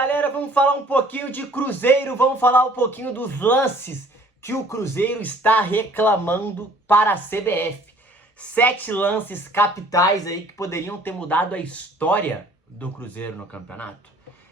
galera, vamos falar um pouquinho de Cruzeiro, vamos falar um pouquinho dos lances que o Cruzeiro está reclamando para a CBF. 7 lances capitais aí que poderiam ter mudado a história do Cruzeiro no campeonato.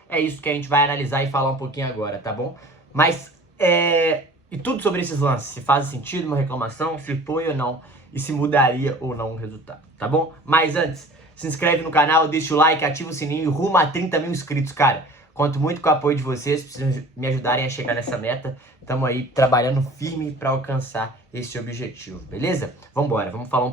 É isso que a gente vai analisar e falar um pouquinho agora, tá bom? Mas, e tudo sobre esses lances, se faz sentido uma reclamação, se foi ou não, e se mudaria ou não o resultado, tá bom? Mas antes, se inscreve no canal, deixa o like, ativa o sininho e rumo a 30 mil inscritos, cara. Conto muito com o apoio de vocês, precisam me ajudarem a chegar nessa meta. Estamos aí trabalhando firme para alcançar esse objetivo, beleza? Vambora, vamos falar um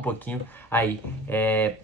pouquinho aí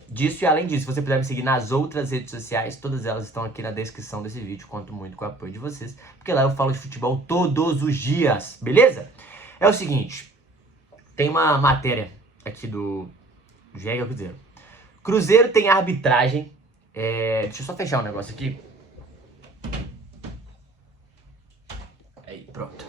disso. E além disso, se você puder me seguir nas outras redes sociais, todas elas estão aqui na descrição desse vídeo. Conto muito com o apoio de vocês, porque lá eu falo de futebol todos os dias, beleza? É o seguinte, tem uma matéria aqui do GE Cruzeiro. Cruzeiro tem arbitragem, deixa eu só fechar um negócio aqui. Aí, pronto.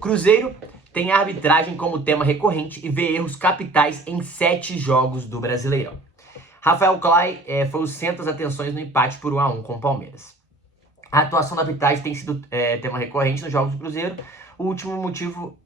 Cruzeiro tem a arbitragem como tema recorrente e vê erros capitais em 7 jogos do Brasileirão. Rafael Clay foi o centro das atenções no empate por 1-1 com o Palmeiras. A atuação da arbitragem tem sido tema recorrente nos jogos do Cruzeiro. O último motivo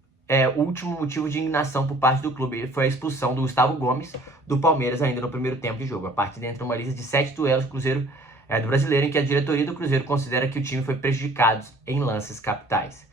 de indignação por parte do clube foi a expulsão do Gustavo Gomes do Palmeiras ainda no primeiro tempo de jogo. A partida entra uma lista de 7 duelos do Cruzeiro do Brasileiro em que a diretoria do Cruzeiro considera que o time foi prejudicado em lances capitais.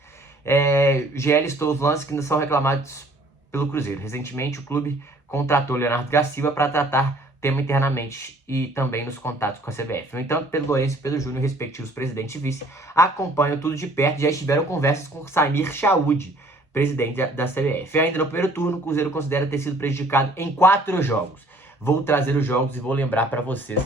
O GE listou os lances que são reclamados pelo Cruzeiro. Recentemente, o clube contratou Leonardo Gaciba para tratar tema internamente e também nos contatos com a CBF. No entanto, Pedro Lourenço e Pedro Júnior, respectivos presidente e vice, acompanham tudo de perto e já estiveram conversas com Samir Chaud, presidente da CBF. Ainda no primeiro turno, o Cruzeiro considera ter sido prejudicado em 4 jogos. Vou trazer os jogos e vou lembrar para vocês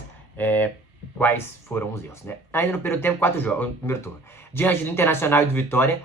quais foram os erros, né? Ainda no primeiro tempo, 4 jogos, no primeiro turno. Diante do Internacional e do Vitória,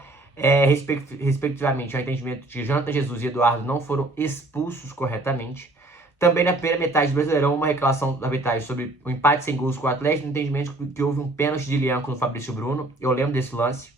respectivamente, ao entendimento de Jonathan Jesus e Eduardo não foram expulsos corretamente. Também na primeira metade do Brasileirão, uma reclamação da arbitragem sobre o empate sem gols com o Atlético, no entendimento que houve um pênalti de Lianco no Fabrício Bruno. Eu lembro desse lance.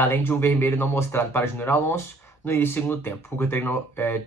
Além de um vermelho não mostrado para Júnior Alonso no início do segundo tempo. O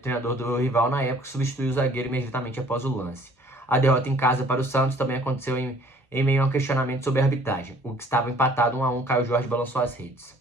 treinador do rival na época substituiu o zagueiro imediatamente após o lance. A derrota em casa para o Santos também aconteceu em meio a um questionamento sobre a arbitragem. O que estava empatado 1-1, Caio Jorge balançou as redes.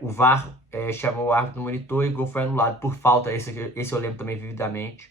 O VAR chamou o árbitro no monitor e o gol foi anulado por falta. Esse eu lembro também vividamente.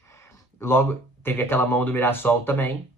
Logo, teve aquela mão do Mirassol também.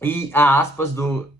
E a aspas do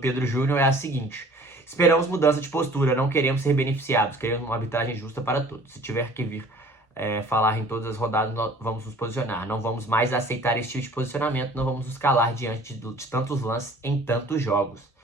Pedro Júnior é a seguinte: esperamos mudança de postura, não queremos ser beneficiados, queremos uma arbitragem justa para todos. Se tiver que vir falar em todas as rodadas, nós vamos nos posicionar. Não vamos mais aceitar esse tipo de posicionamento, não vamos nos calar diante de tantos lances em tantos jogos.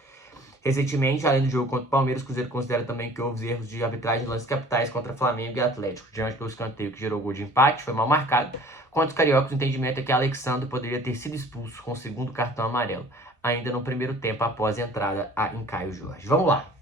Recentemente, além do jogo contra o Palmeiras, o Cruzeiro considera também que houve erros de arbitragem em lances capitais contra Flamengo e Atlético. Diante do escanteio que gerou o gol de empate, foi mal marcado. Contra os cariocas, o entendimento é que Alexandre poderia ter sido expulso com o segundo cartão amarelo, ainda no primeiro tempo após a entrada em Caio Jorge. Vamos lá.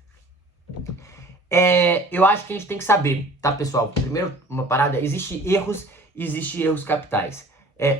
Eu acho que a gente tem que saber, tá, pessoal? Primeiro, uma parada, existe erros capitais.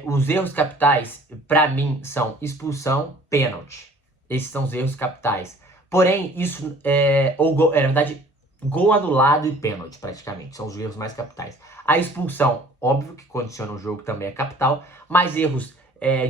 Os erros capitais, pra mim, são expulsão, pênalti. Esses são os erros capitais. Porém, isso na verdade, gol anulado e pênalti, praticamente. São os erros mais capitais. A expulsão, óbvio que condiciona o jogo, também é capital. Mas erros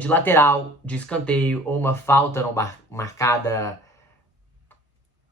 de lateral, de escanteio, ou uma falta não marcada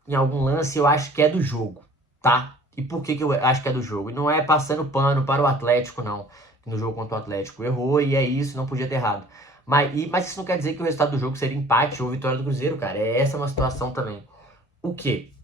em algum lance, eu acho que é do jogo, tá? E por que eu acho que é do jogo? E não é passando pano para o Atlético, não. No jogo contra o Atlético errou e é isso, não podia ter errado. Mas isso não quer dizer que o resultado do jogo seria empate ou vitória do Cruzeiro, cara. Essa é uma situação também. O quê?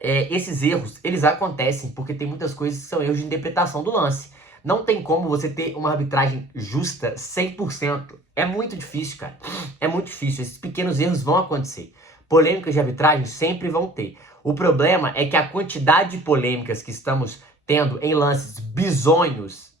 Esses erros, eles acontecem porque tem muitas coisas que são erros de interpretação do lance. Não tem como você ter uma arbitragem justa 100%. É muito difícil, cara. É muito difícil. Esses pequenos erros vão acontecer. Polêmicas de arbitragem sempre vão ter. O problema é que a quantidade de polêmicas que estamos tendo em lances bizonhos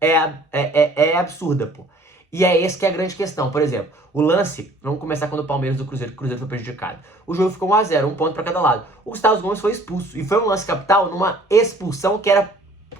é absurda, pô. E é essa que é a grande questão. Por exemplo, o lance, vamos começar quando o Palmeiras e o Cruzeiro foi prejudicado. O jogo ficou 1-0, 1 ponto para cada lado. O Gustavo Gomes foi expulso. E foi um lance capital numa expulsão que era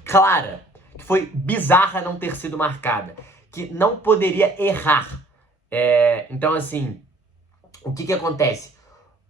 clara. Que foi bizarra não ter sido marcada. Que não poderia errar. Então, assim, o que acontece?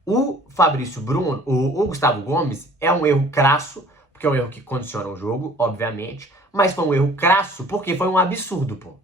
O Fabrício Bruno, o Gustavo Gomes, é um erro crasso, porque é um erro que condiciona o jogo, obviamente. Mas foi um erro crasso porque foi um absurdo, pô.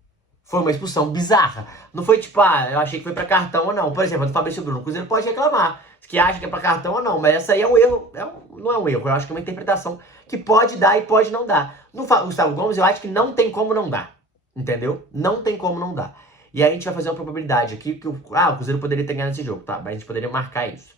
Foi uma expulsão bizarra. Não foi tipo, eu achei que foi pra cartão ou não. Por exemplo, do Fabrício Bruno, o Cruzeiro pode reclamar, que acha que é pra cartão ou não, mas essa aí é um erro, não é um erro, eu acho que é uma interpretação que pode dar e pode não dar. No Gustavo Gomes, eu acho que não tem como não dar, entendeu? Não tem como não dar. E aí a gente vai fazer uma probabilidade aqui, que o Cruzeiro poderia ter ganhado esse jogo, tá? Mas a gente poderia marcar isso.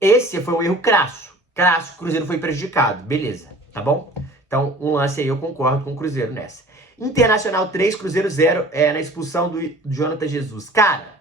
Esse foi um erro crasso. Crasso, o Cruzeiro foi prejudicado, beleza, tá bom? Então, um lance aí eu concordo com o Cruzeiro nessa. Internacional 3, Cruzeiro 0, na expulsão do Jonathan Jesus. Cara,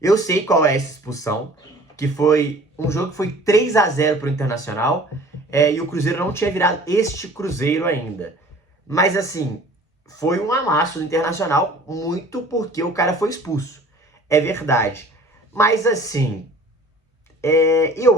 eu sei qual é essa expulsão, que foi um jogo que foi 3-0 pro Internacional, e o Cruzeiro não tinha virado este Cruzeiro ainda. Mas assim, foi um amasso do Internacional, muito porque o cara foi expulso. É verdade. Mas assim, eu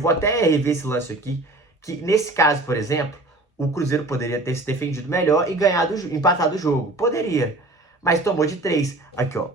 vou até rever esse lance aqui, que nesse caso, por exemplo, o Cruzeiro poderia ter se defendido melhor e empatado o jogo. Poderia. Mas tomou de 3. Aqui, ó.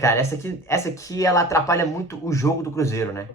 Cara, essa aqui ela atrapalha muito o jogo do Cruzeiro, né?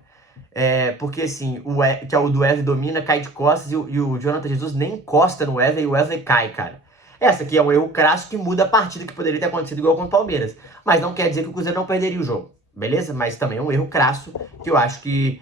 Porque assim, que é o do Wesley domina, cai de costas e o Jonathan Jesus nem encosta no Wesley e o Wesley cai, cara. Essa aqui é um erro crasso que muda a partida, que poderia ter acontecido igual contra o Palmeiras. Mas não quer dizer que o Cruzeiro não perderia o jogo, beleza? Mas também é um erro crasso, que eu acho que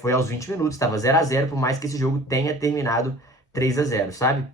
foi aos 20 minutos, estava 0-0, por mais que esse jogo tenha terminado 3-0, sabe?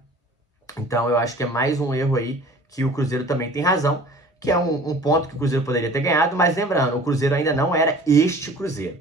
Então eu acho que é mais um erro aí, que o Cruzeiro também tem razão, que é um ponto que o Cruzeiro poderia ter ganhado, mas lembrando, o Cruzeiro ainda não era este Cruzeiro.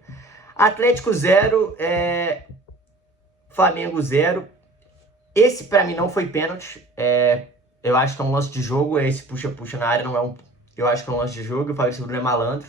Atlético 0, Flamengo 0. Esse pra mim não foi pênalti. Eu acho que é um lance de jogo. Esse puxa-puxa na área não é um. Eu acho que é um lance de jogo. Eu falei que o Bruno é malandro.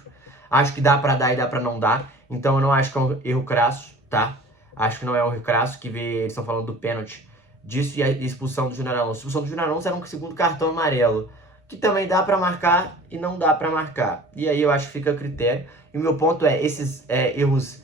Acho que dá pra dar e dá pra não dar. Então eu não acho que é um erro crasso, tá? Acho que não é um erro crasso. Eles estão falando do pênalti disso e a expulsão do Júnior Alonso. A expulsão do Júnior Alonso era um segundo cartão amarelo, que também dá pra marcar e não dá pra marcar. E aí eu acho que fica a critério. E o meu ponto esses erros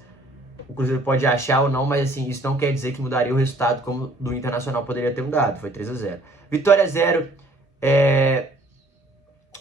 o Cruzeiro pode achar ou não, mas assim, isso não quer dizer que mudaria o resultado como do Internacional poderia ter mudado. Foi 3-0. Vitória 0,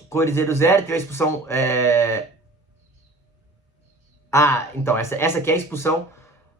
Cruzeiro 0, teve a expulsão. Então, essa aqui é a expulsão.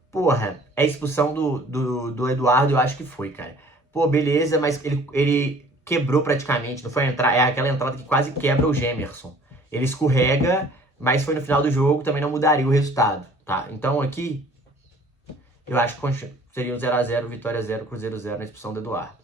Porra, é a expulsão do Eduardo, eu acho que foi, cara. Pô, beleza, mas ele quebrou praticamente, não foi entrar. É aquela entrada que quase quebra o Gemerson. Ele escorrega, mas foi no final do jogo, também não mudaria o resultado, tá? Então aqui, eu acho que seria um 0-0, Vitória 0, Cruzeiro 0 na expulsão do Eduardo.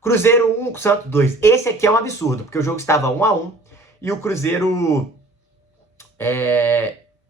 Cruzeiro 1, Santos 2. Esse aqui é um absurdo, porque o jogo estava 1-1 e o Cruzeiro,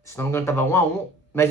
se não me engano, estava 1-1, mas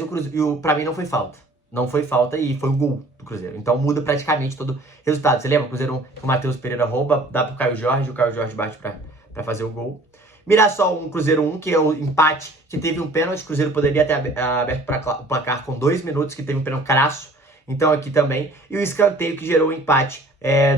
pra mim não foi falta. Não foi falta e foi o gol do Cruzeiro. Então muda praticamente todo o resultado. Você lembra? O Cruzeiro 1, que o Matheus Pereira rouba, dá pro Caio Jorge, o Caio Jorge bate pra fazer o gol. Mirassol 1, Cruzeiro 1, que é o empate, que teve um pênalti. O Cruzeiro poderia ter aberto o placar com 2 minutos, que teve um pênalti crasso. Então aqui também. E o escanteio que gerou o empate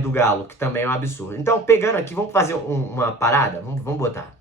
do Galo, que também é um absurdo. Então, pegando aqui, vamos fazer uma parada? Vamos botar.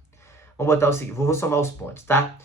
Vamos botar o seguinte, vou somar os pontos, tá?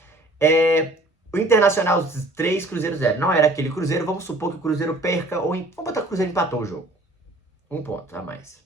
O Internacional 3, Cruzeiro 0. Não era aquele Cruzeiro, vamos supor que o Cruzeiro perca, vamos botar que o Cruzeiro empatou o jogo. 1 ponto a mais.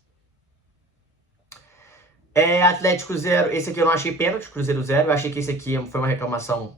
Atlético 0, esse aqui eu não achei pênalti, Cruzeiro 0. Eu achei que esse aqui foi uma reclamação,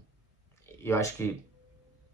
eu acho que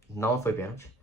não foi pênalti.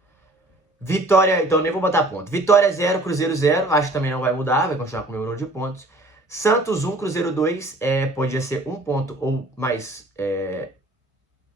Vitória, então nem vou botar ponto. Vitória 0, Cruzeiro 0, acho que também não vai mudar, vai continuar com o meu número de pontos. Santos 1, Cruzeiro 2, podia ser 1 ponto ou mais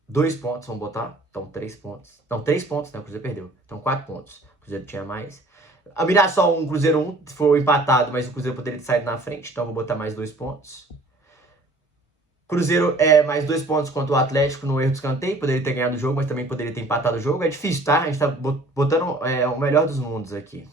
2 pontos, vamos botar. Então 3 pontos. Não, 3 pontos, né? O Cruzeiro perdeu. Então 4 pontos. O Cruzeiro tinha mais. A Mirassol 1, Cruzeiro 1, foi empatado, mas o Cruzeiro poderia ter saído na frente, então vou botar mais 2 pontos. Cruzeiro mais 2 pontos contra o Atlético no erro de escanteio, poderia ter ganhado o jogo, mas também poderia ter empatado o jogo. É difícil, tá? A gente tá botando o melhor dos mundos aqui.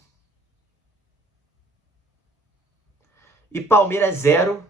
E Palmeiras 0,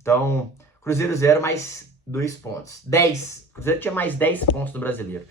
então Cruzeiro 0 mais 2 pontos. 10. Cruzeiro tinha mais 10 pontos no Brasileiro.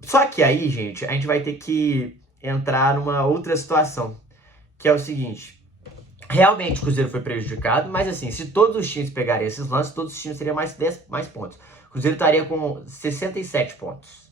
Só que aí, gente, a gente vai ter que entrar numa outra situação, que é o seguinte. Realmente o Cruzeiro foi prejudicado, mas assim, se todos os times pegarem esses lances, todos os times teriam mais pontos. O Cruzeiro estaria com 67 pontos.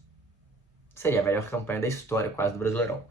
Seria a melhor campanha da história, quase, do Brasileirão.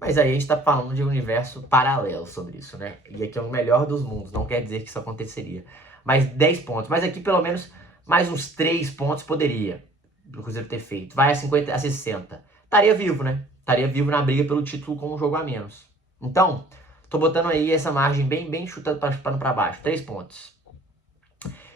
Mas aí a gente tá falando de um universo paralelo sobre isso, né? E aqui é o melhor dos mundos, não quer dizer que isso aconteceria. Mais 10 pontos, mas aqui pelo menos mais uns 3 pontos poderia o Cruzeiro ter feito. Vai a 50, a 60. Estaria vivo, né? estaria vivo na briga pelo título com um jogo a menos. Então, tô botando aí essa margem bem chutando para baixo, 3 pontos.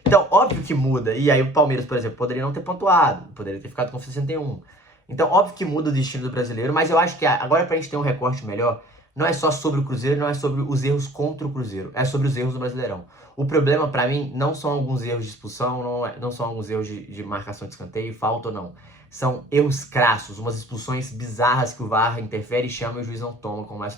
Então, óbvio que muda. E aí o Palmeiras, por exemplo, poderia não ter pontuado, poderia ter ficado com 61. Então, óbvio que muda o destino do brasileiro, mas eu acho que agora pra gente ter um recorte melhor, não é só sobre o Cruzeiro, não é sobre os erros contra o Cruzeiro, é sobre os erros do Brasileirão. O problema pra mim não são alguns erros de expulsão, não são alguns erros de marcação de escanteio, falta ou não. São erros crassos, umas expulsões bizarras que o VAR interfere e chama e o juiz não toma, como essa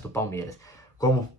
do Palmeiras. Como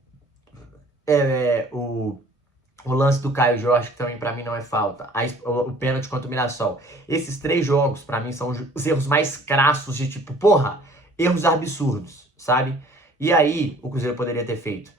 o lance do Caio Jorge, que também pra mim não é falta. O pênalti contra o Mirassol. Esses 3 jogos, pra mim, são os erros mais crassos de tipo, porra, erros absurdos, sabe? E aí, o Cruzeiro poderia ter feito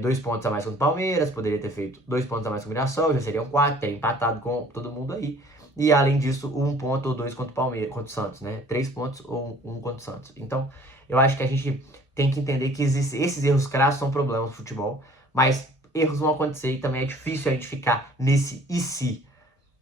2 pontos a mais contra o Palmeiras, poderia ter feito 2 pontos a mais com o Mirassol, já seriam 4, teria empatado com todo mundo aí. E além disso, 1 ponto ou 2 contra o Palmeiras, contra o Santos, né? 3 pontos ou 1 contra o Santos. Então, eu acho que a gente tem que entender que esses erros crassos são problemas do futebol, mas erros vão acontecer e também é difícil a gente ficar nesse e se.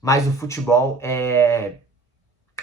Mas o futebol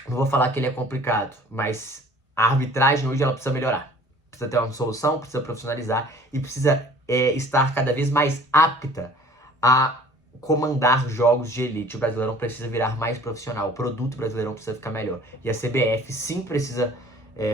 não vou falar que ele é complicado, mas a arbitragem hoje ela precisa melhorar. Precisa ter uma solução, precisa profissionalizar e precisa estar cada vez mais apta a comandar jogos de elite. O Brasileirão precisa virar mais profissional, o produto Brasileirão precisa ficar melhor. E a CBF sim precisa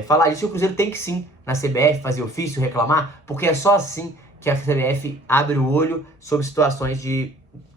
falar disso. E o Cruzeiro tem que sim, na CBF, fazer ofício, reclamar, porque é só assim que a CBF abre o olho sobre situações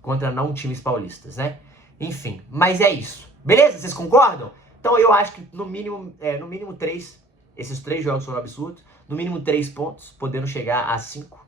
contra não times paulistas, né? Enfim, mas é isso. Beleza? Vocês concordam? Então eu acho que no mínimo 3, esses 3 jogos foram absurdos, no mínimo 3 pontos, podendo chegar a 5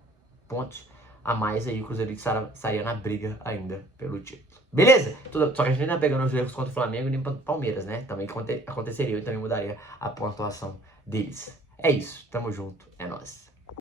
pontos a mais aí, o Cruzeiro estaria na briga ainda pelo título. Beleza? Só que a gente não tá pegando os erros contra o Flamengo e nem contra o Palmeiras, né? Também aconteceria e também mudaria a pontuação deles. É isso, tamo junto, é nóis.